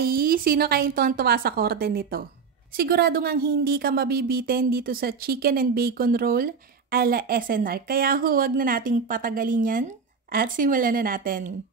Ay, sino kayong tuwan-tuwa sa korte nito? Sigurado ngang hindi ka mabibitin dito sa chicken and bacon roll ala SNR. Kaya huwag na nating patagalin yan at simulan na natin.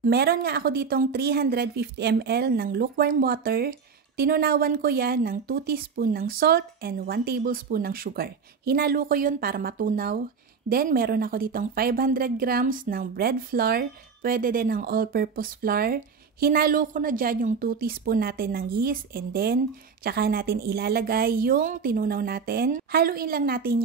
Meron nga ako ditong 350 ml ng lukewarm water. Tinunawan ko yan ng 2 teaspoon ng salt and 1 tablespoon ng sugar. Hinalo ko yun para matunaw. Then, meron ako ditong 500 grams ng bread flour. Pwede din ng all-purpose flour. Hinalo ko na dyan yung 2 teaspoon natin ng yeast. And then, tsaka natin ilalagay yung tinunaw natin. Haluin lang natin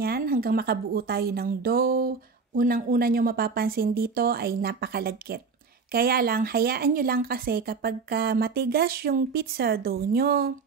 yan hanggang makabuo tayo ng dough. Unang-una nyo mapapansin dito ay napakalagkit. Kaya lang, hayaan nyo lang kasi kapag matigas yung pizza dough nyo,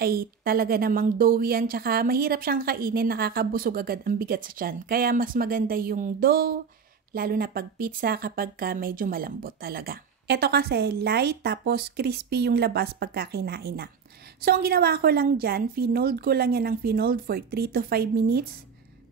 ay talaga namang dough yan, tsaka mahirap siyang kainin, nakakabusog agad ang bigat sa tiyan. Kaya mas maganda yung dough, lalo na pag pizza kapag medyo malambot talaga. Ito kasi light, tapos crispy yung labas pagka kinain na. So, ang ginawa ko lang dyan, finold ko lang yan ng finold for 3 to 5 minutes.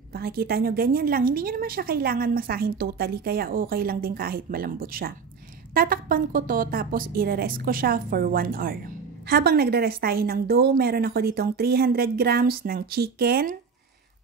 Pakikita nyo, ganyan lang. Hindi nyo naman siya kailangan masahin totally, kaya okay lang din kahit malambot siya. Tatakpan ko to tapos i-rest ko siya for 1 hour. Habang nagre-rest tayo ng dough, meron ako ditong 300 grams ng chicken.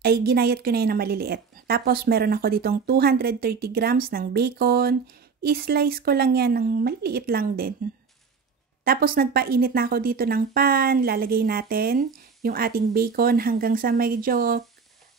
Ay ginayat ko na yun na maliliit. Tapos meron ako ditong 230 grams ng bacon. I-slice ko lang yan ng maliliit lang din. Tapos nagpainit na ako dito ng pan. Lalagay natin yung ating bacon hanggang sa medyo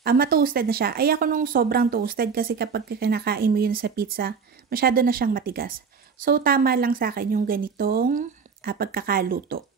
matoasted na siya. Ay ako nung sobrang toasted kasi kapag kinakain mo yun sa pizza, masyado na siyang matigas. So, tama lang sa akin yung ganitong pagkakaluto.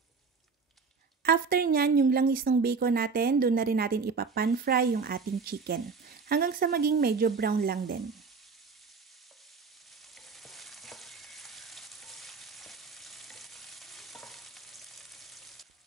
After nyan, yung langis ng bacon natin, doon na rin natin ipa-pan fry yung ating chicken. Hanggang sa maging medyo brown lang din.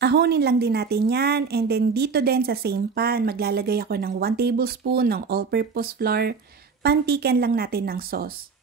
Ahonin lang din natin yan. And then, dito din sa same pan, maglalagay ako ng 1 tablespoon ng all-purpose flour. Pantikan lang natin ng sauce.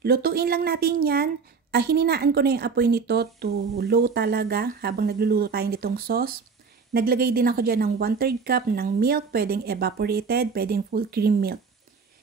Lutuin lang natin yan. Hininaan ko na yung apoy nito to low talaga habang nagluluto tayo nitong sauce. Naglagay din ako dyan ng 1/3 cup ng milk. Pwedeng evaporated, pwedeng full cream milk.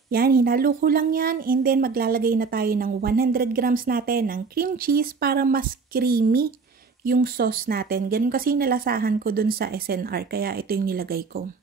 Yan, hinalo ko lang yan. And then maglalagay na tayo ng 100 grams natin ng cream cheese para mas creamy yung sauce natin. Ganun kasi nalasahan ko dun sa SNR. Kaya ito yung nilagay ko.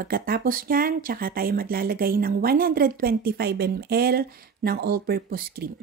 Pagkatapos nyan, tsaka tayo maglalagay ng 125 ml ng all-purpose cream.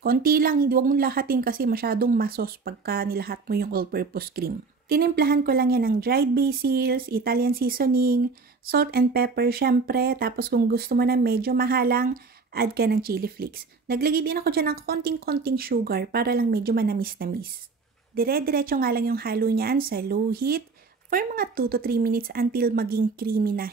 Konti lang, hindi wag mong lahatin kasi masyadong masos pagka nilahat mo yung all-purpose cream. Tinimplahan ko lang yan ng dried basils, Italian seasoning, salt and pepper syempre, tapos kung gusto mo na medyo mahalang, add ka ng chili flakes. Naglagay din ako dyan ng konting-konting sugar para lang medyo manamis-namis. Dire-diretso nga lang yung halo niyan sa low heat, for mga 2 to 3 minutes until maging creamy na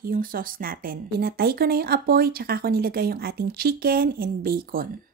yung sauce natin. Pinatay ko na yung apoy, tsaka ko nilagay yung ating chicken and bacon.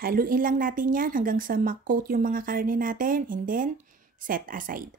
Haluin lang natin yan hanggang sa ma-coat yung mga karne natin and then set aside.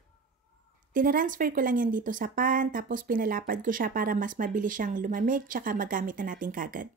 Tinatransfer ko lang yan dito sa pan, tapos pinalapad ko siya para mas mabilis siyang lumamig, tsaka magamit na natin kagad.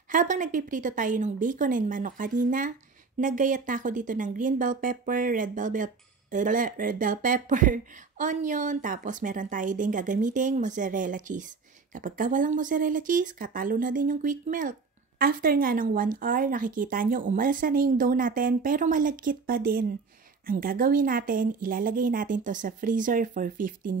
Habang nagpiprito tayo ng bacon and manok kanina, naggayat na ako dito ng green bell pepper, red bell pepper, onion, tapos meron tayo din gagamiting mozzarella cheese. Kapag walang mozzarella cheese, katalo na din yung quick melt. After nga ng 1 hour, nakikita nyo umalsa na yung dough natin pero malagkit pa din. Ang gagawin natin, ilalagay natin to sa freezer for 15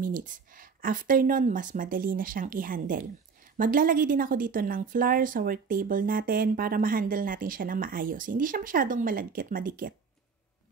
minutes. After nun, mas madali na siyang i-handle. Maglalagay din ako dito ng flour sa work table natin para ma-handle natin siya ng maayos. Hindi siya masyadong malagkit, madikit.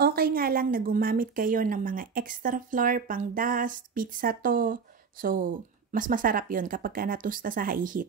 Okay nga lang na gumamit kayo ng mga extra flour pang dust, pizza to. So, mas masarap yun kapag natusta sa high heat.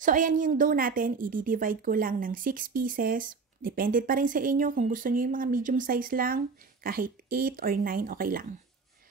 So, ayan yung dough natin. I-divide ko lang ng 6 pieces. Depende pa rin sa inyo kung gusto nyo yung mga medium size lang. Kahit 8 or 9, okay lang.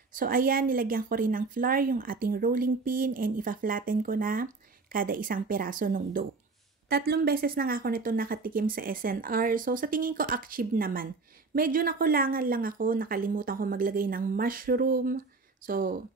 So, ayan, nilagyan ko rin ng flour yung ating rolling pin and ipa-flatten ko na kada isang piraso ng dough. 3 beses na nga ako nito nakatikim sa SNR. So, sa tingin ko, achieve naman. Medyo nakulangan lang ako. Nakalimutan ko maglagay ng mushroom. So,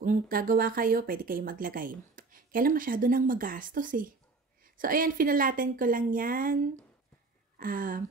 kung gagawa kayo, pwede kayo maglagay. Kaya lang masyado nang magastos eh. So, ayan, finalaten ko lang yan.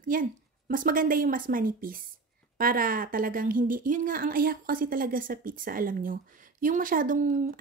Yan. Mas maganda yung mas manipis. Para talagang hindi, yun nga, ang aya ko kasi talaga sa pizza, alam nyo. Yung masyadong,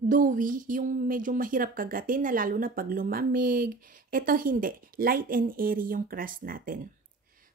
doughy, yung medyo mahirap kagatin na lalo na pag lumamig. Ito hindi. Light and airy yung crust natin.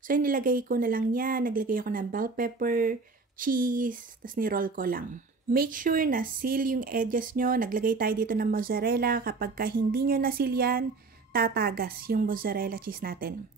So, nilagay ko na lang yan. Naglagay ako ng bell pepper, cheese, tapos ni-roll ko lang. Make sure na seal yung edges nyo. Naglagay tayo dito ng mozzarella. Kapag hindi nyo na-seal yan, tatagas yung mozzarella cheese natin.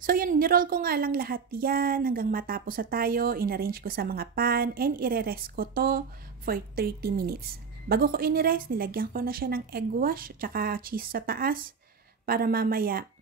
So yun, niroll ko nga lang lahat yan hanggang matapos na tayo. In-arrange ko sa mga pan and ire-rest ko to for 30 minutes. Bago ko in-rest, nilagyan ko na siya ng egg wash tsaka cheese sa taas para mamaya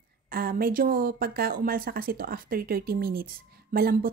medyo pagka umalsa kasi to after 30 minutes, malambot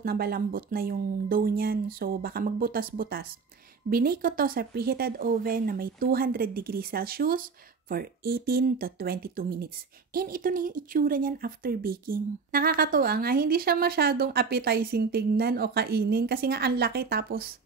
na yung dough niyan. So baka magbutas-butas. Binake ko to sa preheated oven na may 200 degrees Celsius for 18 to 22 minutes. And ito na yung itsura niyan after baking. Nakakatuwa nga, hindi siya masyadong appetizing tignan o kainin kasi nga ang laki tapos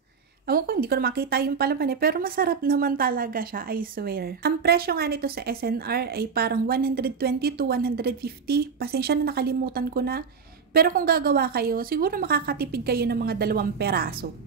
awan ko, hindi ko na makita yung palaman pero masarap naman talaga siya, I swear. Ang presyo nga nito sa SNR ay parang 120 to 150. Pasensya na, nakalimutan ko na. Pero kung gagawa kayo, siguro makakatipid kayo ng mga 2 peraso.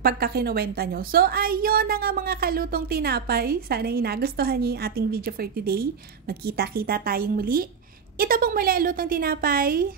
Pagka kinuwenta nyo. So, ayun na nga mga kalutong tinapay. Sana nagustuhan nyo yung ating video for today. Magkita-kita tayong muli. Ito pong muli ang lutong tinapay.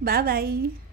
Bye-bye!